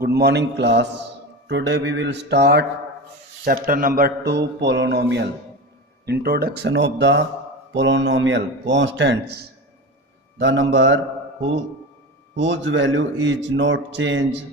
Good morning, class. Today we will start chapter number 2, polynomial. Introduction of the polynomial constants. The number whose value is not changed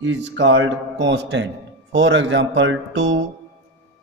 is called constant. For example, 2,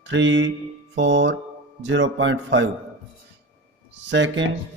3, 4, 0.5. Second,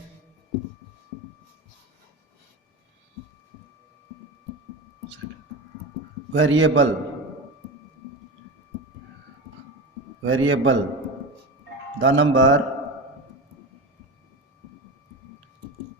variable. Variable. The number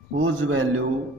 whose value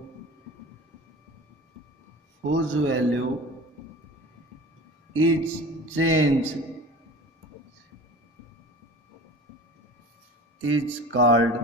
is changed is called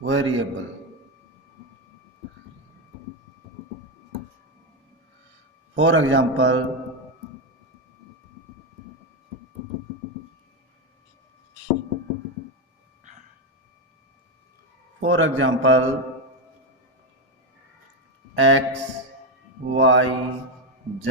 variable. For example, for example, x, y, z,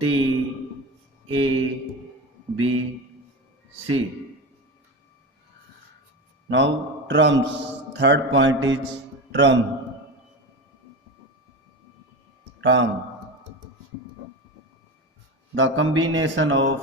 t, a, b, c. Now terms. Third point is term. The combination of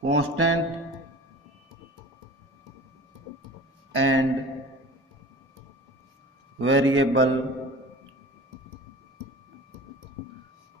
constant and variable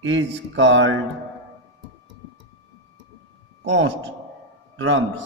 is called const terms.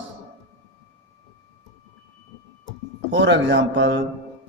For example,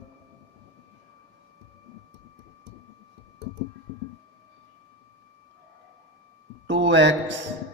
2x,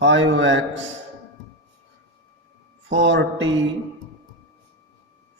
5x, 40,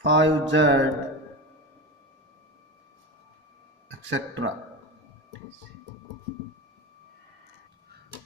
5z, etc.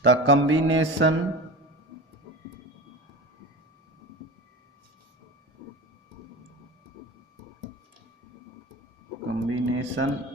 The combination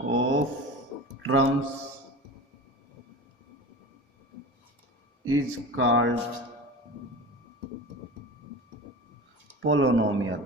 of terms is called polynomial.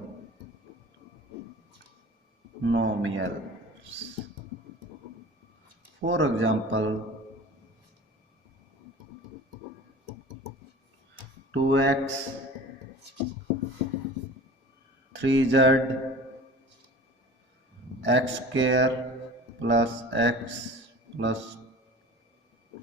For example, 2x, 3z, x square plus x plus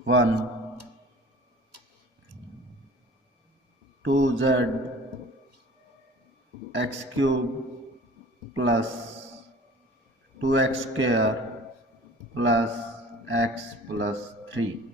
1, 2z, x cube plus 2x square plus x plus 3.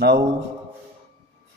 Now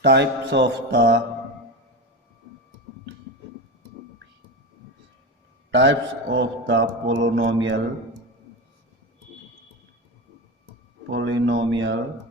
types of the polynomial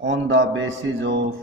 on the basis of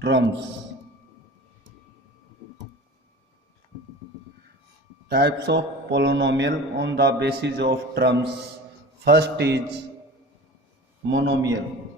terms. Types of polynomial on the basis of terms. First is monomial.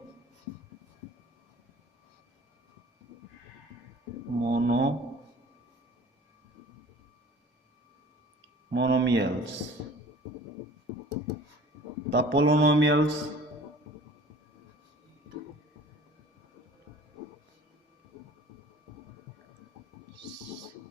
Monomials. The polynomials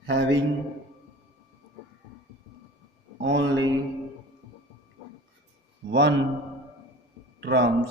having only one terms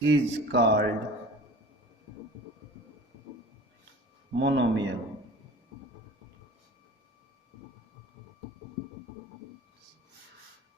is called monomial.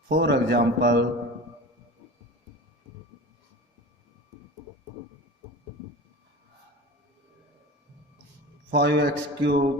For example, 5x cube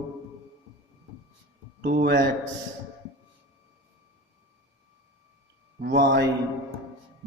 2x, y,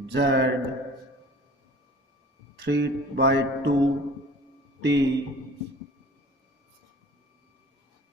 z, 3 by 2, t,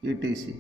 etc.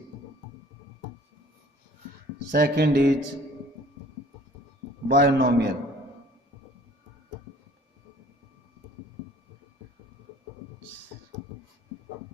Second is binomial.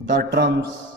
The terms,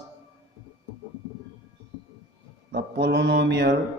the polynomial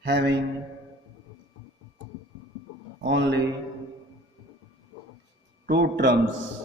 having only two terms,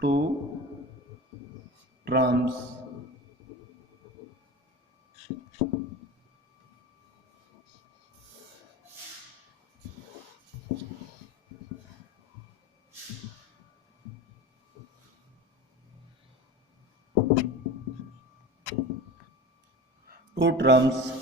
two terms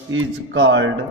is called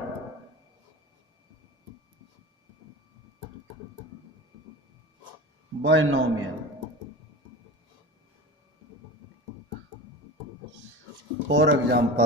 binomial. For example,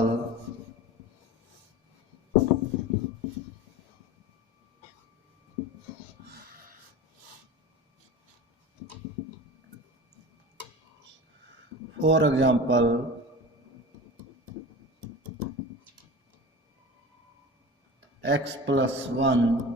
x plus 1,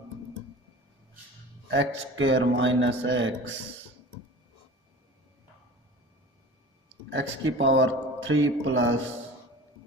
x square minus x की power 3 plus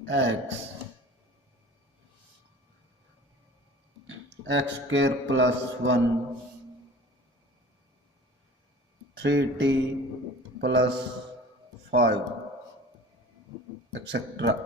x square plus 1, 3t plus 5, etc.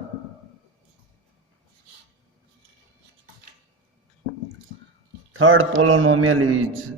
Third polynomial is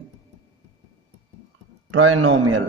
trinomial.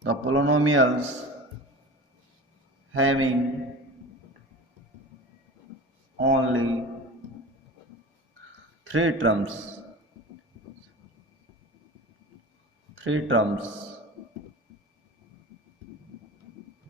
The polynomials having only three terms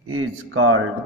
is called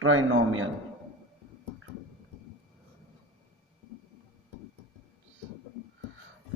trinomial.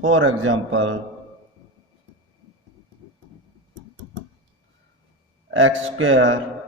For example, x square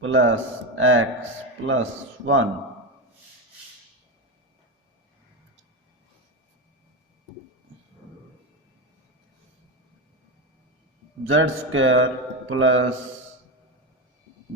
plus x plus 1, z square plus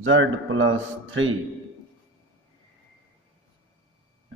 z plus 3,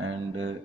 and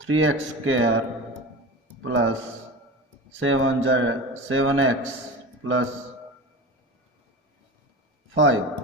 3x square plus 7x plus 5.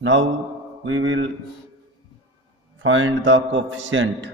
Now we will find the coefficient.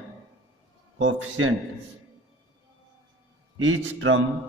Each term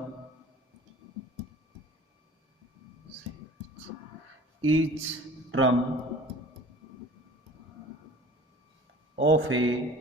of a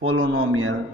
polynomial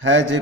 has a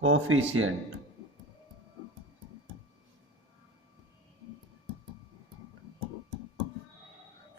coefficient.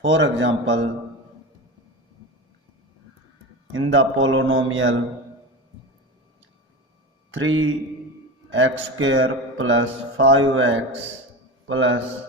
For example, in the polynomial 3x square plus 5x plus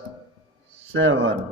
7,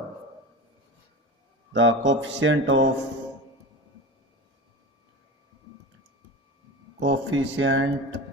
the coefficient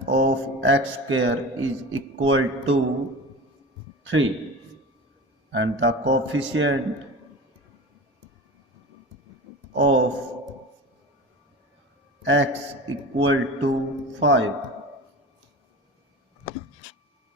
of x square is equal to 3. and the coefficient of x equal to 5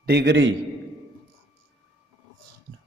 डिग्री।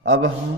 अब हम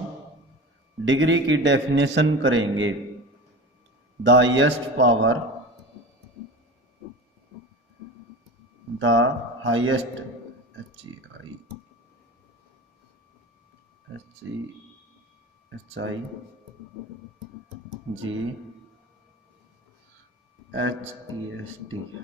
डिग्री की डेफिनेशन करेंगे। The highest power, the highest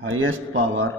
highest power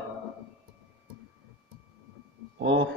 of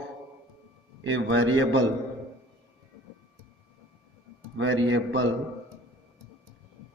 a variable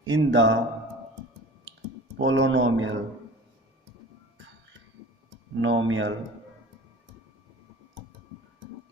in the polynomial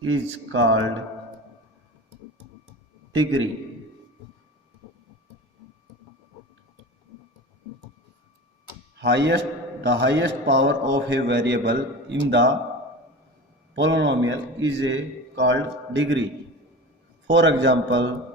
is called degree. The highest power of a variable in the polynomial is called degree. For example,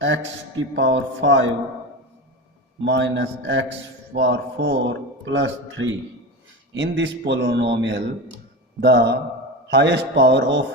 x की power 5 minus x power 4 plus 3. In this polynomial, the highest power of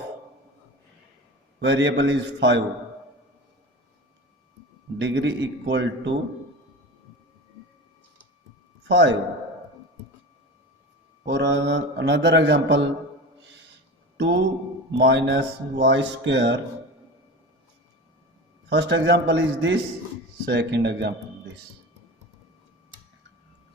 variable is 5. Degree equal to 5. Or another example, 2 minus y square. First example is this, second example this.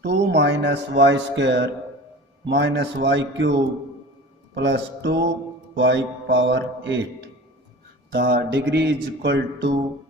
2 minus y square minus y cube plus 2y power 8. The degree is equal to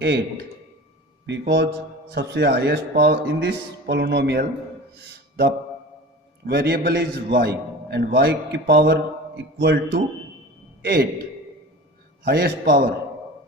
8 because सबसे highest power in this polynomial the variable is y and y की power equal to 8. Highest power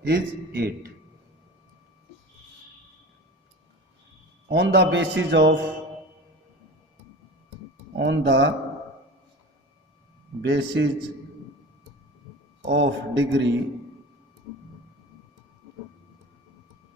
is 8. On the basis of degree,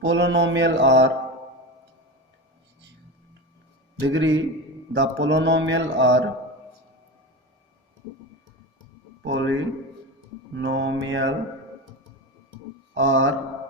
polynomial are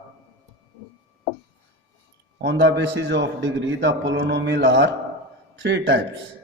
on the basis of degree, the polynomial are three types.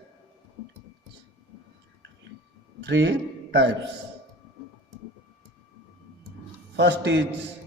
First is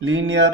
linear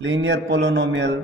polynomial.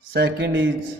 Second is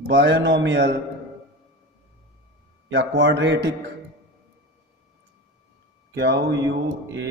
binomial या quadratic, QUADRATIC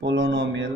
polynomial.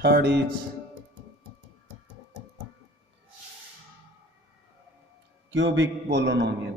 Third is cubic polynomial.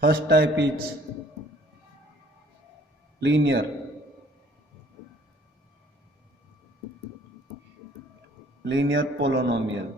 First type is linear polynomial.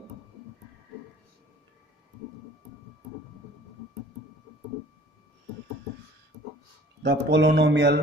The polynomial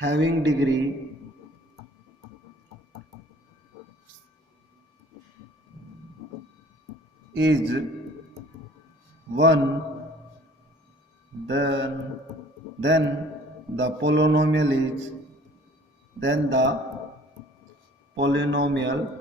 having degree is 1, then the polynomial is polynomial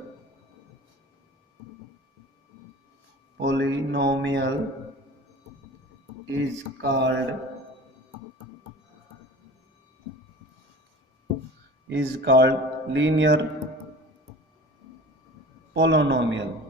is called linear polynomial.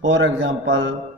For example,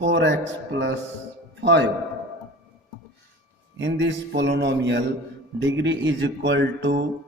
4x plus 5. In this polynomial, degree is equal to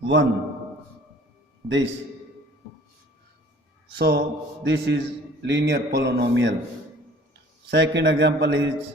1. This. So this is linear polynomial. Second example is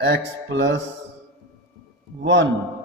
x plus 1.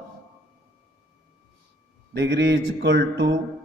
Degree is equal to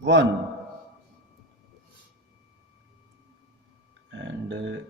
1. And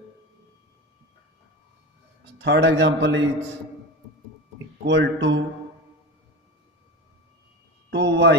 third example is equal to 2y.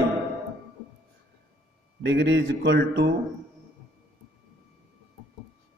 Degree is equal to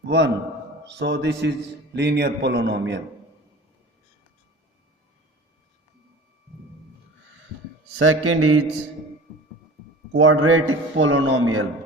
1. So this is linear polynomial. Second is quadratic polynomial.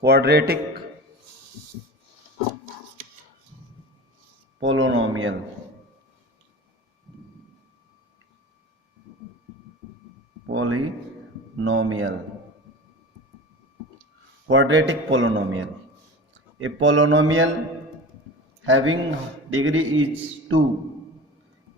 Quadratic polynomial. Quadratic polynomial. A polynomial having degree is 2.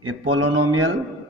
A polynomial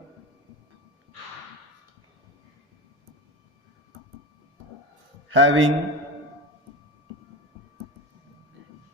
having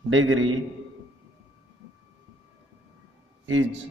degree is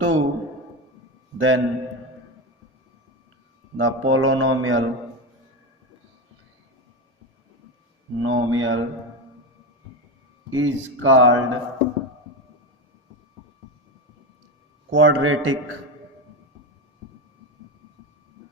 2, then the polynomial is called quadratic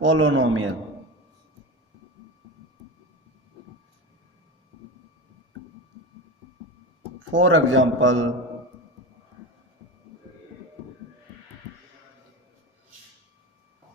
polynomial. For example,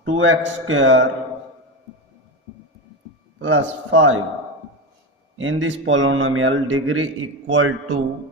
2x square plus 5. In this polynomial, degree equal to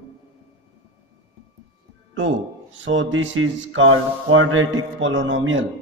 2. So this is called quadratic polynomial.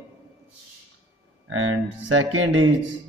And second is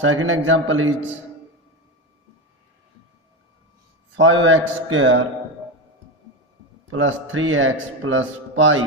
second example is 5x square plus 3x plus pi.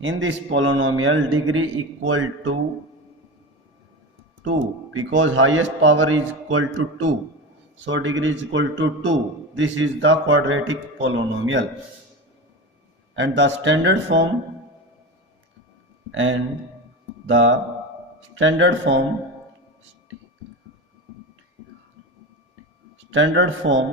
In this polynomial, degree equal to 2 because highest power is equal to 2. So degree is equal to 2. This is the quadratic polynomial. And the standard form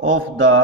of the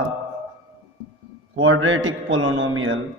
quadratic polynomial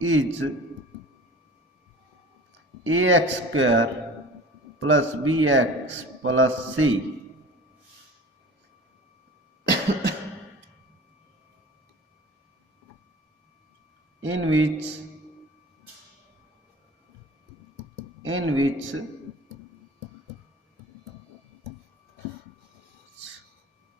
is ax square plus bx plus c, in which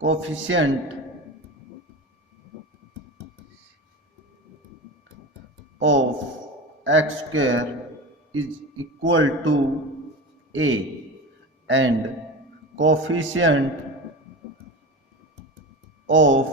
coefficient of x square is equal to a and coefficient of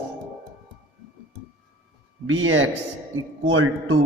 bx equal to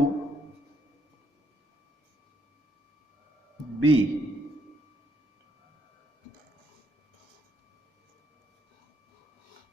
B.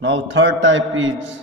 Now third type is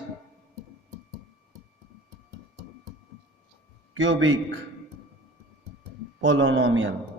cubic polynomial.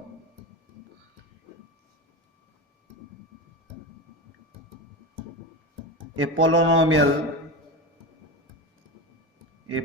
A polynomial, a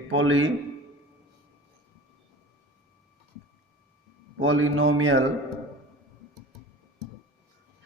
polynomial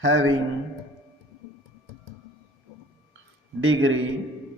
having degree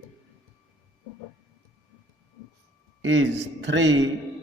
is 3,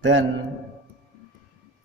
then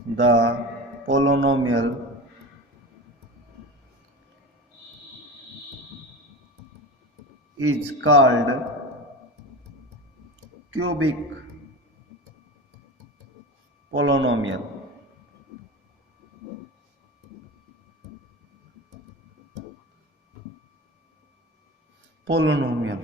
the polynomial is called cubic polynomial.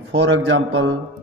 For example,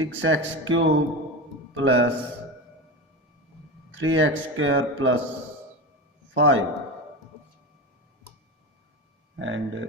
6x cube plus 3x square plus 5 and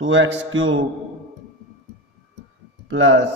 2x cube plus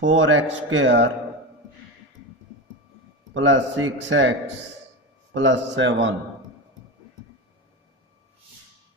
4x square plus 6x plus 7.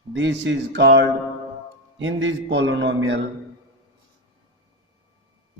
This is called, in this polynomial,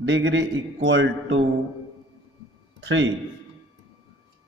degree equal to 3.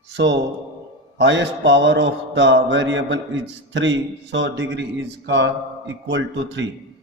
So highest power of the variable is 3, so degree is called equal to 3,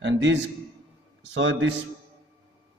and this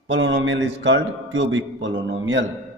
polynomial is called cubic polynomial.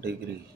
Degree.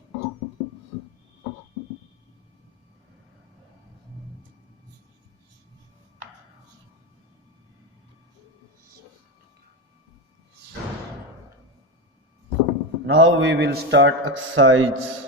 Now we will start exercise.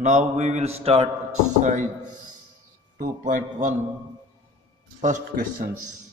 Now we will start exercise 2.1, first questions.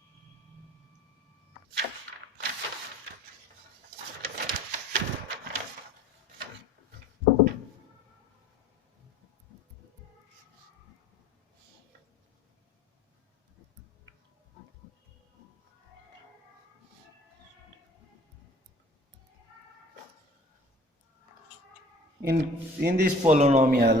in this polynomial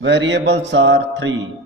variables are three.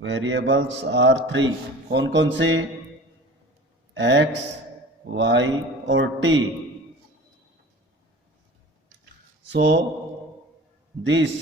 Variables are three. कौन कौन से? x, y और t. So this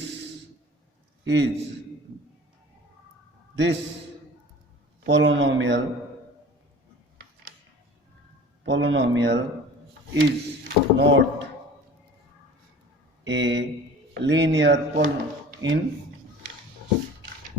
polynomial is not a linear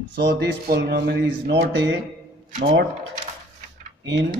so this polynomial is not in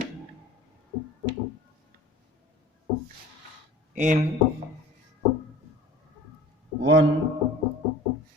one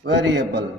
variable.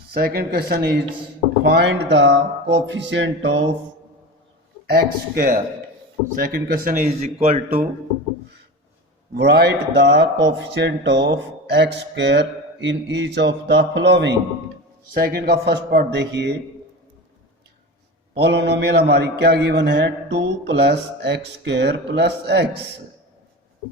Second question is find the coefficient of x square. Second question is equal to write the coefficient of x square in each of the following. Second का first part देखिए, पोलोनोमियल हमारी क्या गिवन है? 2 plus x square plus x.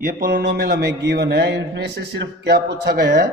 ये पोलोनोमियल हमें गिवन है, इसमें से सिर्फ क्या पूछा गया है?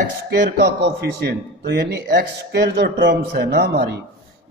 एक्स स्क्वायर का कोफिशिएंट. तो यानी एक्स स्क्वायर जो टर्म्स है ना हमारी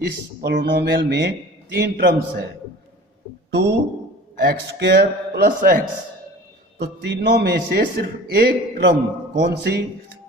इस पोलोनोमियल में 3 टर्म्स है, 2 एक्स स्क्वायर प्लस एक्स. तो तीनों में से सिर्फ एक टर्म कौन सी?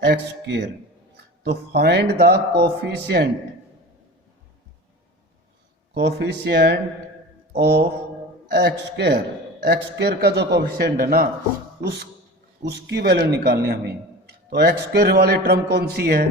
X square. तो find the coefficient of x square. X square का जो कोफिशिएंट है ना उसकी वैल्यू निकालनी हमें. तो एक्स स्क्वायर वाली टर्म कौन सी है?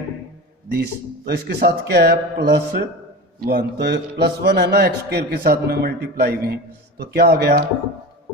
दिस. तो इसके साथ क्या है? +1. तो +1 है ना एक्स स्क्वायर के साथ में मल्टीप्लाई में, तो क्या आ गया?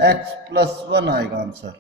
x+1 आएगा आंसर.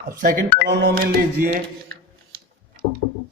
अब सेकंड पोलोनोमियल लीजिए.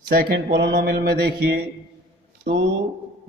सेकंड पोलोनोमियल में देखिए 2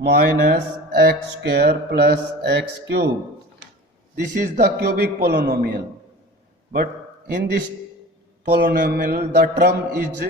minus x square plus x cube. This is the cubic polynomial, but in this polynomial the term is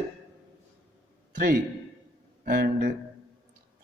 3 and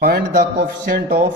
find the coefficient of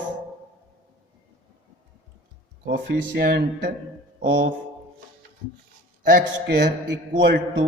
x square equal to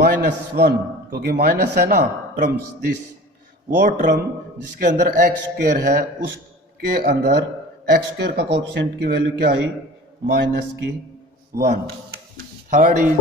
-1. क्योंकि माइनस है ना terms, this वो टर्म जिसके अंदर x square है उसके अंदर x square का कोएफिशिएंट की वैल्यू क्या आई? -1. Third is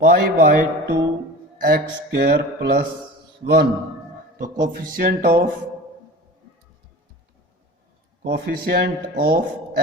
π/2 x square plus 1. तो coefficient of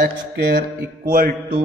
x square equal to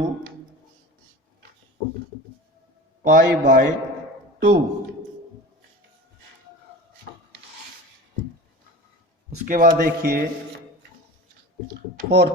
π/2. उसके बाद देखिए फोर्थ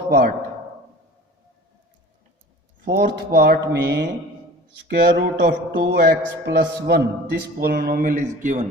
पार्ट में square root of 2x plus 1. This polynomial is given.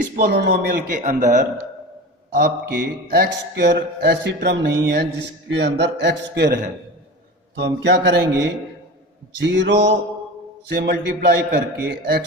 इस पोलोनोमियल के अंदर आपके x स्क्वायर ऐसी टर्म नहीं है जिसके अंदर x स्क्वायर है. तो हम क्या करेंगे? 0 से मल्टीप्लाई करके x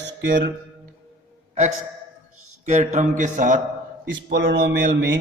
स्क्वायर टर्म के साथ इस पोलोनोमियल में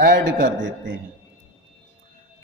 ऐड कर देते हैं,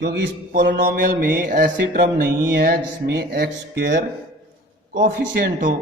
क्योंकि इस पोलोनोमियल में ऐसी टर्म नहीं है जिसमें एक्स स्क्वायर कोफिशिएंट हो,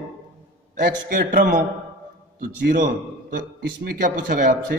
एक्स स्क्वायर टर्म हो. तो 0. तो इसमें क्या पूछा गया आपसे?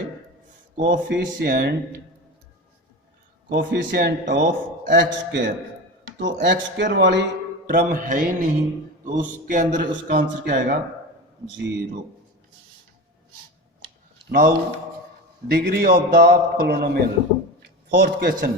Coefficient of x square. तो एक्स स्क्वायर वाली टर्म है ही नहीं, तो उसके अंदर उसका आंसर क्या आएगा? 0. Now degree of the polynomial. Fourth question.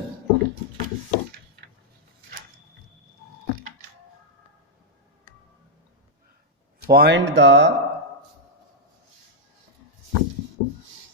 Find the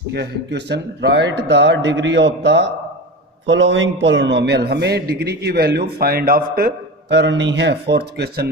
question. Right the degree of the following polynomial. हमें डिग्री की वैल्यू फाइंड आउट करनी है. फोर्थ क्वेश्चन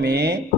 में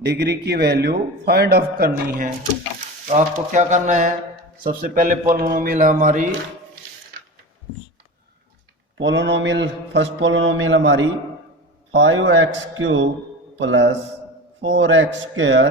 डिग्री की वैल्यू फाइंड आउट करनी है. तो आपको क्या करना है? सबसे पहले पोलोनोमियल हमारी फर्स्ट पोलोनोमियल हमारी 5x³ plus 4x²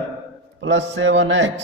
plus 7x.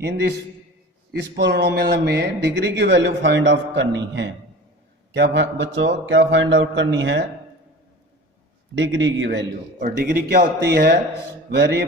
In this इस पोलिनोमियल में डिग्री की वैल्यू फाइंड आउट करनी है। क्या बच्चों क्या फाइंड आउट करनी है? डिग्री की वैल्यू। और डिग्री क्या होती है?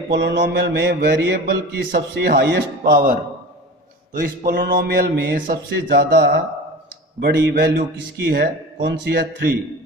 पोलिनोमियल में वेरिएबल की सबसे हाईएस्ट पावर। तो इस पोलिनोमियल में सबसे ज्यादा बड़ी वैल्यू किसकी है? कौन सी है? 3।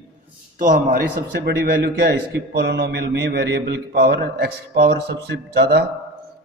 तो हमारी सबसे बड़ी वैल्यू क्या है इसकी? पोलिनोमियल में वेरिएबल की पावर x की पावर सबसे ज्यादा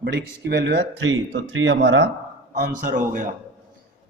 बड़ी किसकी वैल्यू है? 3। तो 3 हमारा आंसर हो गया।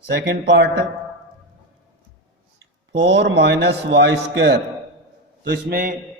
Second part 4 minus y square. तो इसमें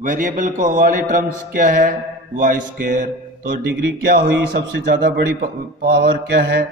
वेरिएबल को वाली टर्म्स क्या है? Y square. तो डिग्री क्या हुई? सबसे ज्यादा बड़ी पावर क्या है?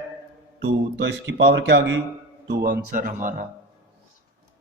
2। तो इसकी पावर क्या आ गई? 2 आंसर हमारा।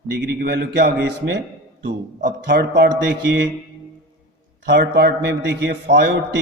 डिग्री की वैल्यू क्या आ गई इसमें? 2। अब थर्ड पार्ट देखिए। थर्ड पार्ट में भी देखिए 5t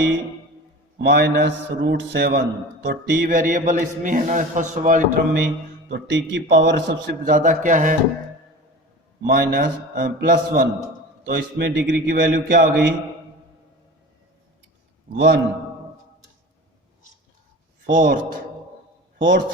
माइनस रूट 7। तो t वेरिएबल इसमें है ना फर्स्ट वाली टर्म में। तो t की पावर सबसे ज्यादा क्या है? +1। तो इसमें डिग्री की वैल्यू क्या आ गई? 1। फोर्थ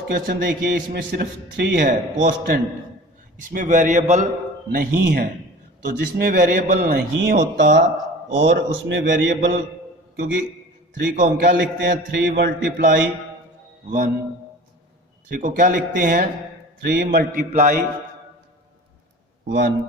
क्वेश्चन देखिए, इसमें सिर्फ 3 है कांस्टेंट, इसमें वेरिएबल नहीं है। तो जिसमें वेरिएबल नहीं होता और उसमें वेरिएबल, क्योंकि 3 को हम क्या लिखते हैं? 3 मल्टीप्लाई 1। 3 को क्या लिखते हैं? 3 मल्टीप्लाई 1।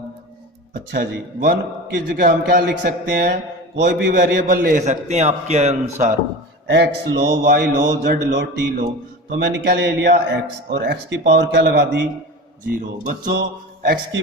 अच्छा जी, 1 की जगह हम क्या लिख सकते हैं? कोई भी वेरिएबल ले सकते हैं आपके अनुसार। x लो, y लो, z लो, t लो। तो मैंने क्या ले लिया? x, और x की पावर क्या लगा दी? 0। बच्चों x की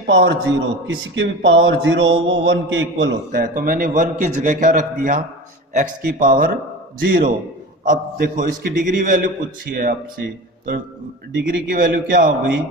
पावर 0, किसी की भी पावर 0 वो 1 के इक्वल होता है। तो मैंने 1 की जगह क्या रख दिया? x की पावर 0। अब देखो इसकी डिग्री वैल्यू पूछी है आपसे, तो डिग्री की वैल्यू क्या हो गई?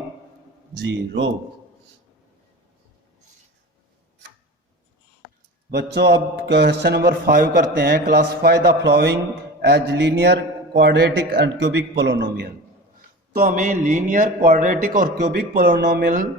0। बच्चों अब क्वेश्चन नंबर 5 करते हैं। Classify the following as linear, quadratic and cubic polynomial. तो हमें लीनियर, क्वाड्रेटिक और क्यूबिक पोलिनोमियल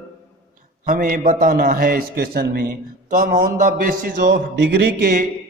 हमें बताना है इस क्वेश्चन में। तो हम on the basis of degree के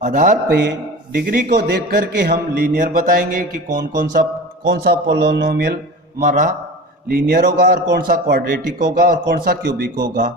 आधार पे, डिग्री को देख करके हम लीनियर बताएंगे कि कौन सा पोलिनोमियल हमारा लीनियर होगा और कौन सा क्वाड्रेटिक होगा और कौन सा क्यूबिक होगा।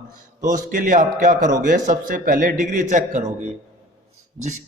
तो उसके लिए आप क्या करोगे? सबसे पहले डिग्री चेक करोगे।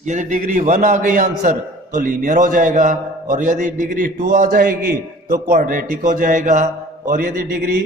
यदि डिग्री 1 आ गई आंसर तो लीनियर हो जाएगा, और यदि डिग्री 2 आ जाएगी तो क्वाड्रेटिक हो जाएगा, और यदि डिग्री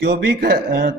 क्यूबिक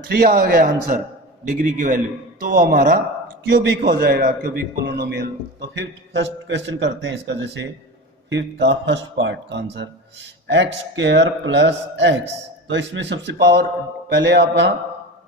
3 आ गया आंसर डिग्री की वैल्यू तो वो हमारा क्यूबिक हो जाएगा, क्यूबिक पोलिनोमियल। तो फर्स्ट क्वेश्चन करते हैं इसका। जैसे फिफ्थ का फर्स्ट पार्ट का आंसर x² प्लस x। तो इसमें सबसे पावर पहले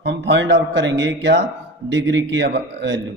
हम फाइंड आउट करेंगे क्या? डिग्री की वैल्यू।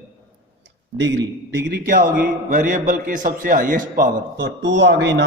डिग्री क्या होगी? वेरिएबल की सबसे हाईएस्ट पावर। तो 2 आ गई ना,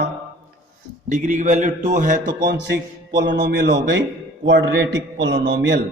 डिग्री की वैल्यू 2 है तो कौन सी पोलिनोमियल हो गई? Quadratic polynomial.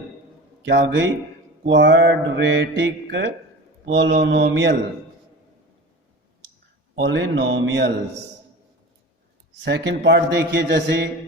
क्या आ गई? Quadratic polynomials. सेकंड पार्ट देखिए। जैसे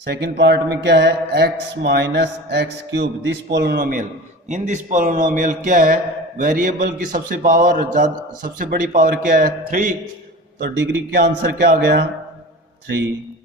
सेकंड पार्ट में क्या है? x minus x cube this polynomial. In this polynomial क्या है? वेरिएबल की सबसे बड़ी पावर क्या है? 3। तो डिग्री का आंसर क्या आ गया? 3।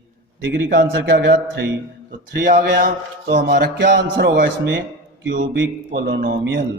डिग्री का आंसर क्या आ गया? 3। तो 3 आ गया तो हमारा क्या आंसर होगा इसमें? Cubic polynomial.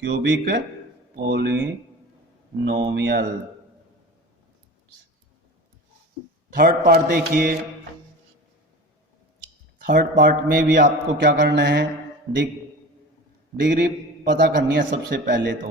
Cubic polynomial. Third part देखिए। थर्ड पार्ट में भी आपको क्या करना है? डिग्री पता करनी है सबसे पहले। तो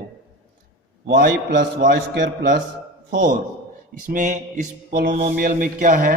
y plus y square plus 4। इसमें इस पोलिनोमियल में क्या है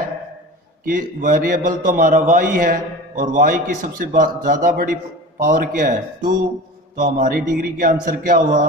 कि वेरिएबल तो हमारा y है और y की सबसे ज़्यादा बड़ी पावर क्या है? 2। तो हमारी डिग्री के आंसर क्या हुआ?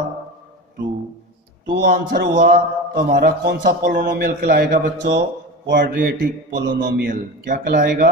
2 आंसर हुआ। तो हमारा कौन सा पोलिनोमियल कहलाएगा बच्चों? Quadratic polynomial. क्या कहलाएगा?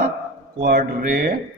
Quadratic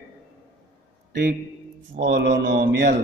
polynomial.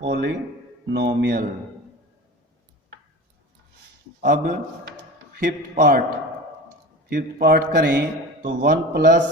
पोलिनोमियल। अब फिफ्थ पार्ट करें तो 1 प्लस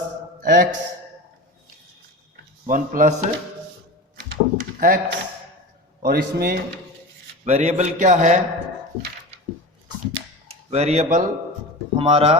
एक्स, और इसमें वेरिएबल क्या है, वेरिएबल हमारा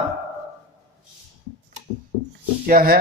क्या है,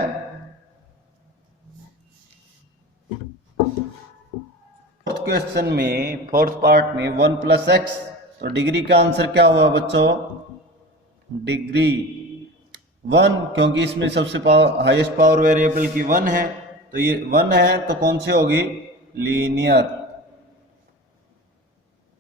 फोर्थ क्वेश्चन में, फोर्थ पार्ट में 1 + x, तो डिग्री का आंसर क्या हुआ बच्चों, डिग्री 1, क्योंकि इसमें सबसे हाईएस्ट पावर वेरिएबल की 1 है, तो ये 1 है तो कौन सी होगी,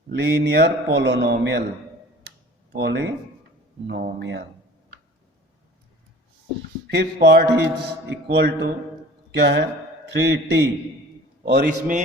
linear polynomial, fifth part is equal to क्या है, 3t, और इसमें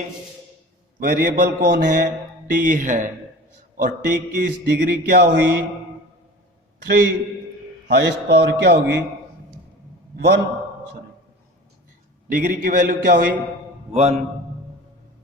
वेरिएबल कौन है, t है, और t की डिग्री क्या हुई, 3, हाईएस्ट पावर क्या होगी, 1, डिग्री की वैल्यू क्या हुई,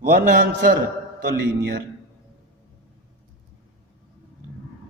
1 आंसर, तो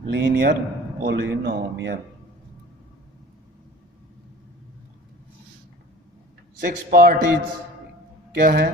लीनियर पोलिनोमियल। 6 पार्ट इज क्या है,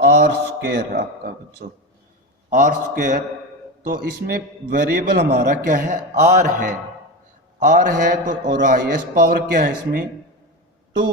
r², आपका बच्चों r², तो इसमें वेरिएबल हमारा क्या है, r है तो, और हाईएस्ट पावर क्या है इसमें, 2,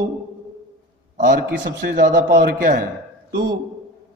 r की सबसे ज्यादा पावर क्या है, 2,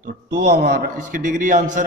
तो 2 हमारा, इसकी डिग्री आंसर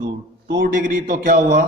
2 डिग्री, तो क्या हुआ,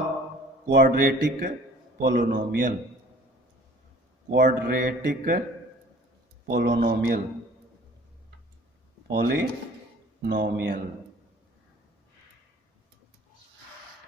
quadratic polynomial,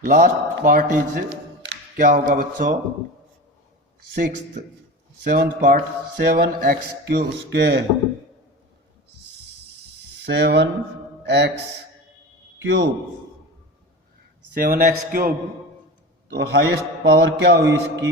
last part is क्या होगा बच्चों, 7th पार्ट, 7x³ 7x³, तो हाईएस्ट पावर क्या हुई इसकी,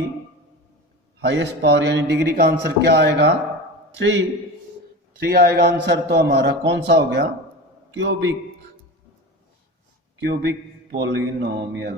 हाईएस्ट पावर यानी डिग्री का आंसर क्या आएगा, 3 आएगा आंसर, तो हमारा कौन सा हो गया, क्यूबिक पोलिनोमियल।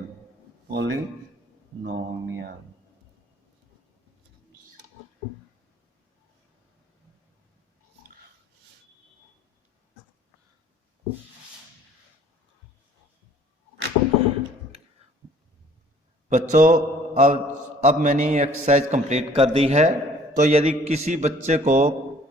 बच्चों अब मैंने एक्सरसाइज कंप्लीट कर दी है, तो यदि किसी बच्चे को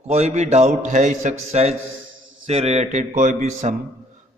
कोई भी डाउट है इस एक्सरसाइज से रिलेटेड, कोई भी सम,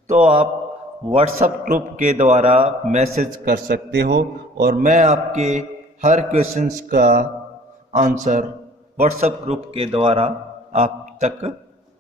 तो आप व्हाट्सएप ग्रुप के द्वारा मैसेज कर सकते हो, और मैं आपके हर क्वेश्चंस का आंसर व्हाट्सएप ग्रुप के द्वारा आप तक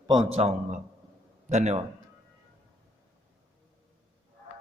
पहुंचाऊंगा। धन्यवाद।